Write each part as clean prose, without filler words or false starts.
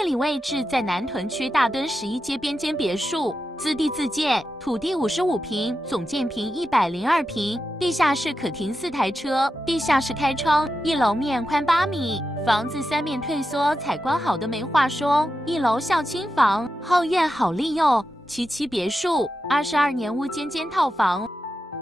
地理位置在南屯区大墩11街边间别墅，自地自建，土地55坪，总建坪102坪，地下室可停4台车，地下室开窗，1楼面宽8米。房子3面退缩，采光好的没话说。1楼孝亲房，后院好利用。77别墅，22年屋间间套房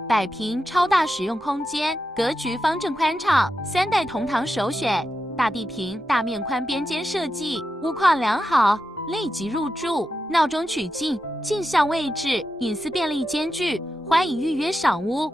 ，100坪超大使用空间，格局方正宽敞，3代同堂首选。大地坪、大面宽边间设计，屋况良好，立即入住。闹中取静，镜像位置，隐私便利兼具，欢迎预约赏屋。